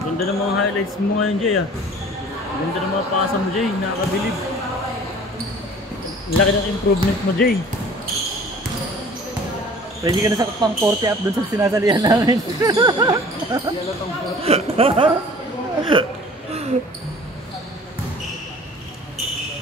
Ganda ng mga highlights mo ngayon, Jay ah. Ganda ng mga pasa mo, Jay. Nakakabilib. Laki ng improvement mo, Jay. Pwede ka na sa pang 40 up dun sa sinasalihan namin.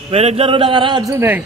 May naglaro na karaan dun eh.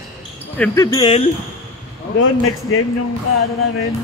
MPBL. Doon, next game yung ano namin.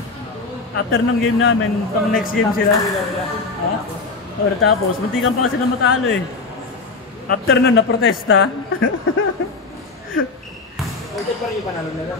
After ng game namin, pang next game sila. Ha? O tapos, muntikan pa kasi na matalo eh. After nun, na-protesta. Good pa rin yung panalo nila.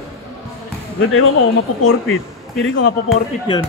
Good, ewan ko, mapoporpit. Piling ko mapoporpit yun.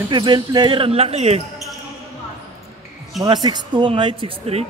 MPBL player, ang laki eh. Mga 6'2 ang height, 6'3.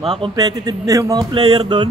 Mga competitive na yung mga player doon.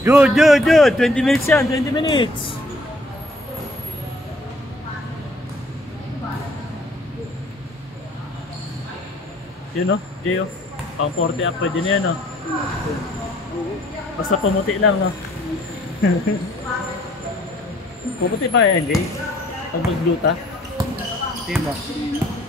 Good, good, good. 20 minutes yan, 20 minutes. Yun o, Jay o. Pang 40 up pwede na yan o. Basta pumuti lang no. Pumuti pa yan, Jay. Pag magluta. Hindi mo.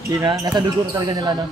Hindi na, nasa dugo na talaga nila no.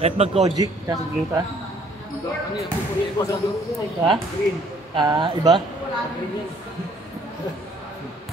Kahit mag-kojic, nasa gluta. Ano yan? Pupurihin ko sa dugo. Ha? Iba?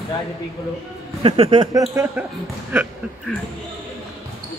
Dahil yung piccolo.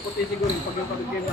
Puti siguro yung pag-kapag game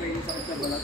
may sakit sa balat.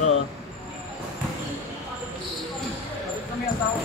Oo. Kami ang tao.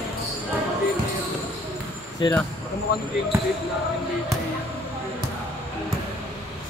Sino? Kamukha ng game trip na NBA.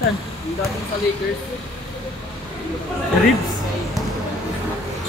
Saan? Yung dating sa Lakers. Ribs?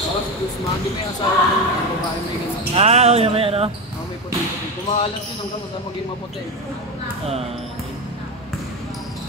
Tapos Guzman, di may asawa ng babae may ganyan. Oo, yung may ano? May puti-puti. Kumakalat din hanggang sa maging maputi.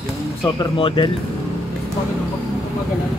Yung supermodel. Pag kumagalan,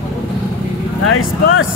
Nice pass!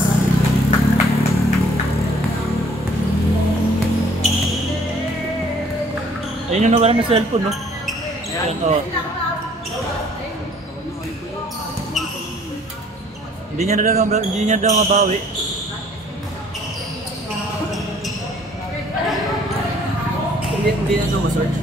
Ayun yung nawala ng cellphone, no? Ayan, oo. Hindi niya daw mabawi. Hindi na ito ma-search.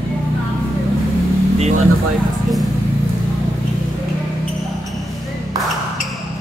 Hindi na na-bypass yun.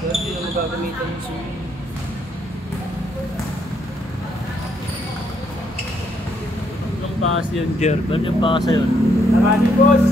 So, hindi na magagamitan yung swimming. Yung pass yun, Gerban, yung pass yun. Marami, boss!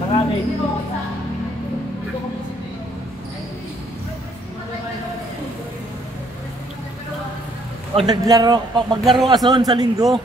Marami. Pag maglaro ka son sa linggo.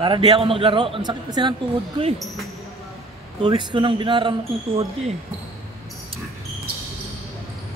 Para di ako maglaro. Ang sakit kasi ng tuhod ko eh. 2 weeks ko nang dinaramot ng tuhod ko eh.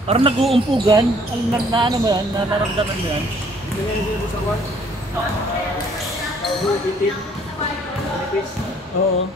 Parang nag-uumpugan. Ano mo yan? Nararamdaman mo yan? Hindi na yung sa kwan. Bitin. Manipis. Oo.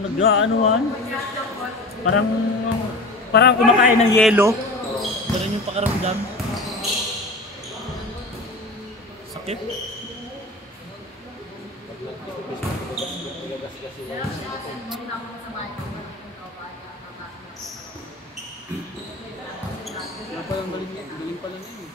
Nag-aanuhan. Parang kumakain ng yelo. Ganun yung pakaramdam. Sakit. Wala pa lang galing pa lang yun.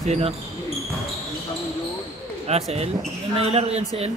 Sino? Ano sa mga yun? Si El? May laro yan si El.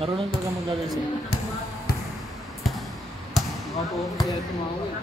Marunong talaga maglaro si El. Nakapokus ayaw tumawa eh.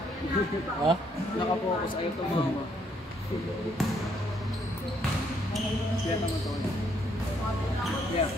Ha? Nakapokus ayaw tumawa. Kaya naman to. Yeah.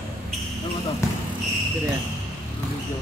Ano to? Sino yan? Video.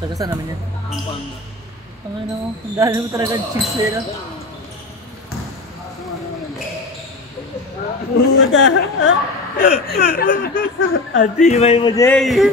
Taga saan naman yan? Ang panda. Ang ano mo, ang dami mo talaga chicks eh, no? Puta! Ang tibay mo, Jay!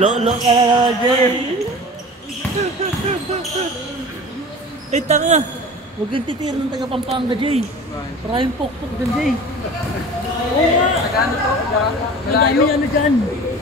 Lolo ka na naman, Jay! Eh, tanga! Huwag kang titira ng taga Pampanga, Jay! Para yung pokpok dyan, Jay! Oo nga! Nagano to? Madami ano dyan!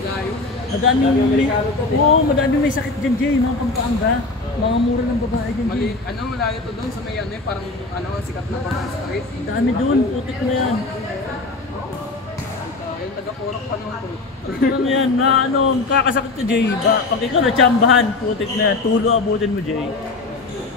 Layo. Madami may sakit dyan, Jay, mga Pampanga. Mga mura ng babae dyan, Jay. Ano, malayo to doon sa may ano eh, parang ano, sikat na parang street. Dami doon, putik na yan. Yung taga Porok pa naman po. Ano yan, na ano, kakasakit ka Jay. Pag ikaw na-chambahan, putik na tulo abutin mo Jay.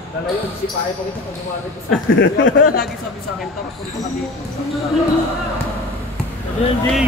Dala yun, sipahe pa kita pag umari ko sa akin. Lagi sabi sa akin, tara punta ka dito. Ayan Jay.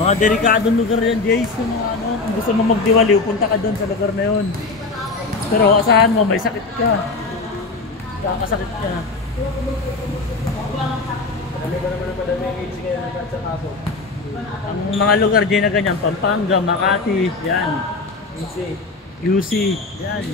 Mga delikadong lugar yan Jay. So, ano, kung gusto mo magdiwaliw, punta ka doon sa lugar na yun. Pero asahan mo, may sakit ka. Kakasakit ka. Madami ba naman ang madami ang age ngayon sa kaso? Ang mga lugar dyan na ganyan, Pampanga, Makati, yan. UC, yan.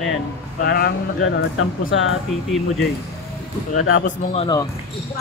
Yan. Parang nagtampo sa titi mo, Jay. Pagkatapos mong ano,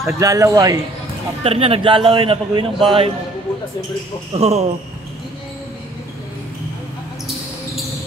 naglalaway. After niya, naglalaway na pag-uwi ng bahay mo. Bubutas yung break mo. Oo.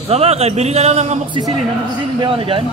Sabagay, bili ka lang ng amoxicillin. Amoxicillin ba yun na dyan?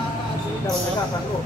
Daw, nagkakan ko.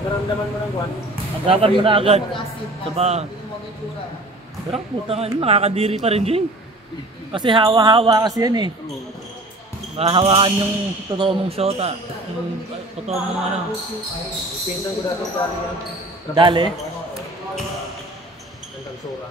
Nagaramdaman mo ng kwan. Agapan mo na agad. Saba. Pero puta nga, nakakadiri pa rin Jay. Kasi hawa-hawa kasi yan eh. Mahahawakan yung totoo mong shota. Yung totoo mong ano. Pinsan ko dati dali yan. Dali? Ng tagsura.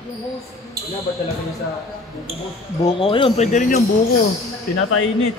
Inabot talaga niya sa buko mo. Buko yun, pwede rin yung buko. Pinapainit.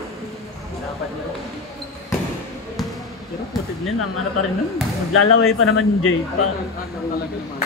Dapat niya. Pero putit din lang, ano pa rin nun. Maglalaway pa naman yung Jay. Ano talaga naman.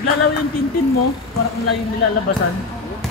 Maglalaway yung tintin mo. Para kung lang yung nilalabasan.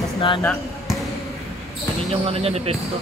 Mas nana. Ganyan yung ano niya, epekto.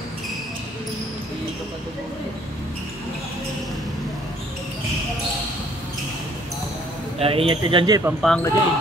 Kaya ingat ka dyan Jay, Pampanga Jay.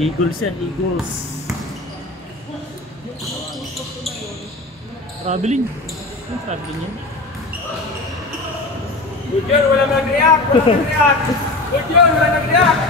Eagles yan, Eagles. Traveling. Ano traveling yan? Good yun, wala nag-react! Wala nag-react! Good yun, wala nag-react!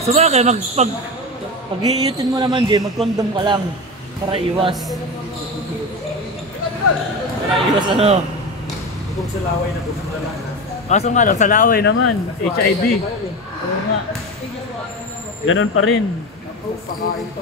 So bakit, pag-iitin mo naman Jay, mag-condom ka lang para iwas. Para iwas ano? Kung sa laway na busog na lang. Kaso nga lang, sa laway naman, HIV. Oo nga. Ganon pa rin. Pakain to.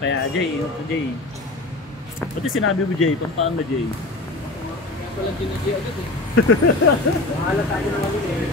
Kaya Jay, ingat ko Jay. Pati sinabi mo Jay, Pampanga Jay. Kaya pala ginagay agad eh. Mahala tayo naman yun eh.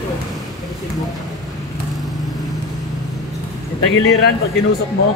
Yung tagiliran, pag tinusok mo,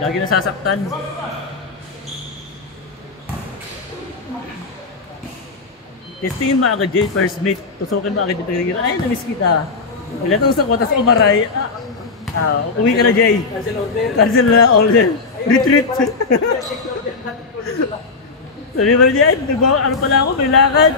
lagi nasasaktan. Testingin mo agad Jay, first meet. Tusukin mo agad yung tagiliran. Ay, namiss kita. Ilatusok mo, tapos umaray. Uwi ka na Jay. Cancel order. Cancel na order. Retreat. Sabi mo niya, ano pala ako, may lakad.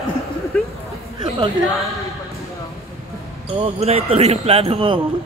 Huwag mo na ituloy yung plano mo.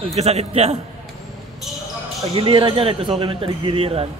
Magkasakit niya. Tagiliran niya, nagtusukin mo yung tagiliran.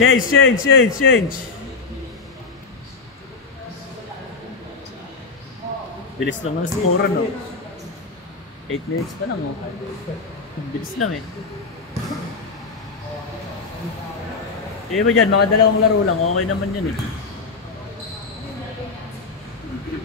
Change. Bilis lang ng score, no? 8 minutes pa lang, oh. Bilis lang eh. Eh ba dyan, mga dalawang laro lang, okay naman yan eh.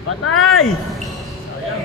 Patay! Sayang.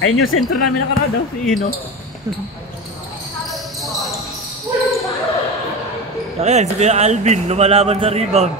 Ayun yung sentro namin nakarado, si Ino. Kaya si Kuya Alvin, lumalaban sa rebound.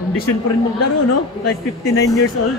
Kondisyon pa rin maglaro, no? Kahit 59 years old.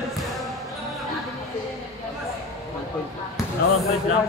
Awang point lang.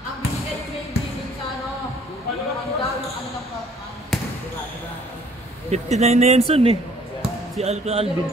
Ang binigay ko yung bibig sa ano, ang daw yung ano na po. 59 na yan soon eh. Si Alvin.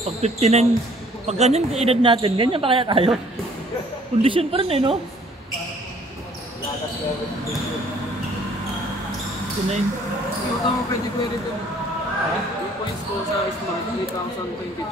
Pag 59, pag ganyan ka edad natin, ganyan pa kaya tayo? Kondisyon pa rin eh, no? 59. Yung tama pwede ko rin ito. Yung points ko sa Smart 3,022.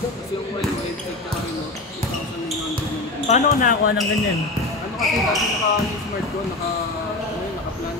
Kasi yung well website na kami no, 2,900. Paano ko nakakuha ng ganyan? Ano kasi dati naka-smart ko, naka-plan.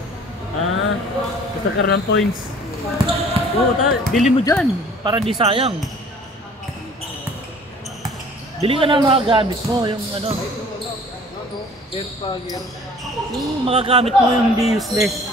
Basta karoon ng points. Oo, bili mo dyan para di sayang. Bili ka na mga gamit mo, yung ano. air fragger. Yung magagamit mo yung hindi useless.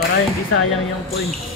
Para hindi sayang yung points.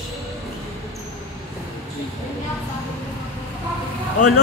Ol.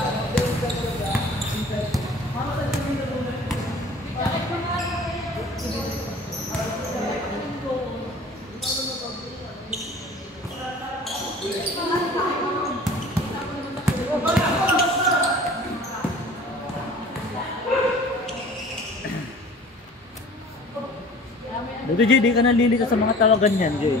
Buti Jay, di ka nalilito sa mga tawagan yan, Jay.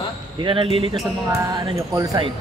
Ha? Di ka nalilito sa mga call sign.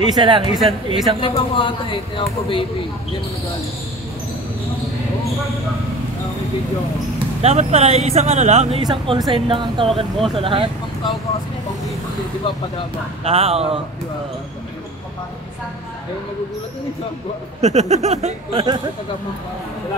isang Hindi pa mo ata eh, tinawag ko baby. Hindi mo nagalit. May video ko. Dapat para isang call sign lang ang tawagan mo sa lahat. Ang tawag ko kasi pang baby, di ba padama? Oo. Ayaw magugulat yun yung ko.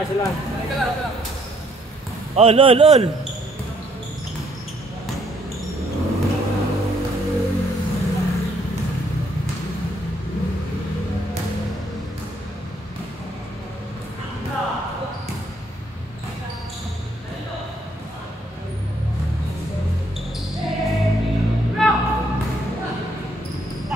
Sila. Oh, lol.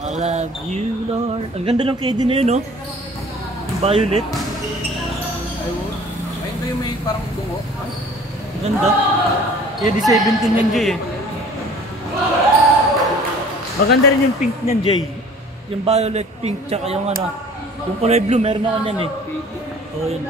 I love you, Lord. Ang ganda ng KD na yun, no? Yung violet. Ayun ba yung may parang bungo? Ang ganda. KD 17 yan, Jay. Maganda rin yung pink niyan, Jay. Yung violet pink, tsaka yung yung kulay blue, meron ako niyan eh. Oo, yun.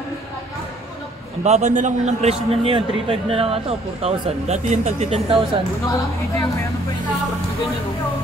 Ang baba na lang ng presyo niyan ngayon, 3.5 na lang ito, 4,000. Dati yung tagti 10,000. Una ko lang may pa yung instruction ganyan, no?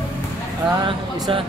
Isa.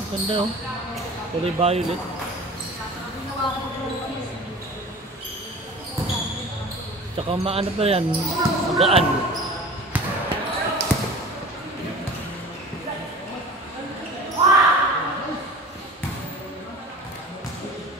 Ang ganda, oh. Kulay violet. Tsaka maano pa yan, magaan.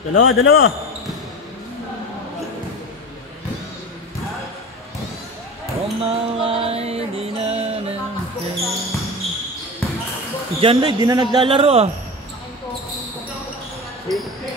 Dalawa. On my way, di na. Si John Lloyd, di na naglalaro ah.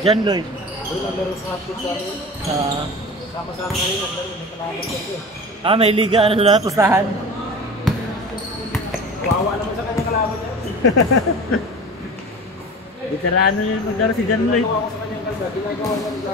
John Lloyd. Naglaro sa hotpot sa amin. Sama-sama ngayon, naglaro. May kalaban kasi. May liga sa pustahan. Wawa naman sa kanya kalaban niya. Veterano yun maglaro si John Lloyd. Ako sa kanyang kalda, ginagawa niya nila.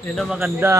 Yun ang maganda.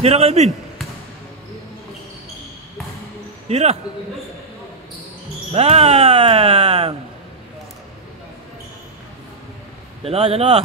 Tira Kelvin. Tira. Bang. Dalawa.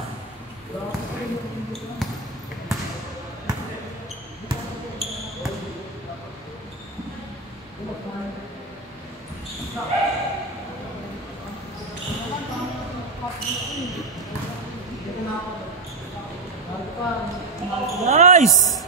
Nice!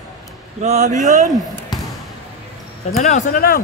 Grabe yun! Sana lang!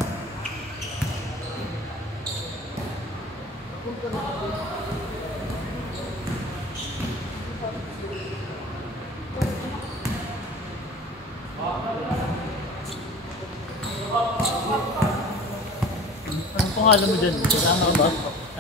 Ano pangalan mo dyan? Kasama ka ba?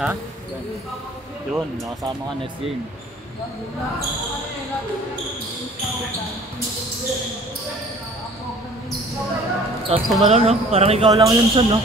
Ha? Yun, nakasama ka next game. Tapos pumalo, no? Parang ikaw lang yun, son, no?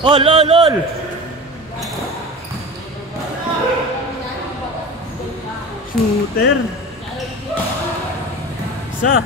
Oh, lol! Shooter! Isa!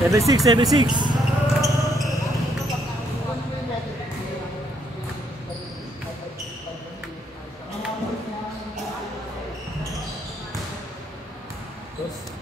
76!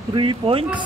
Three points.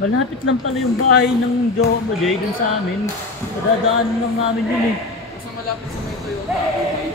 Malapit lang pala yung bahay ng jowa mo, Jay, dun sa amin. Madadaanan lang namin yun eh. Kasi malapit sa may Toyota. Okay.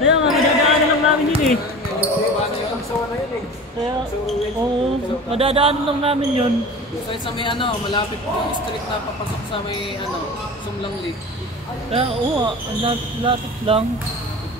Kaya nga, madadaanan lang namin yun eh. Kaya, oo, madadaanan lang namin yun. So sa may ano, malapit po yung street na papasok sa may ano, Sumlang Lake. Kaya oo, ang lapit lang.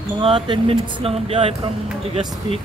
Mga 10 minutes lang ang biyahe from Legazpi.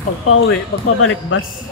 Pagpauwi, pagpabalik bus.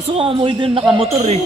Gusto ko umuwi din nakamotor eh.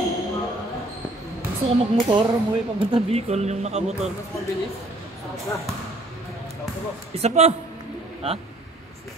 Gusto ko magmotor, umuwi papunta Bicol yung nakamotor. Mabilis. Isa pa? Ha?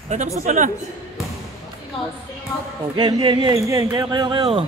Ay, tapos na pala. Oh, game. Kayo.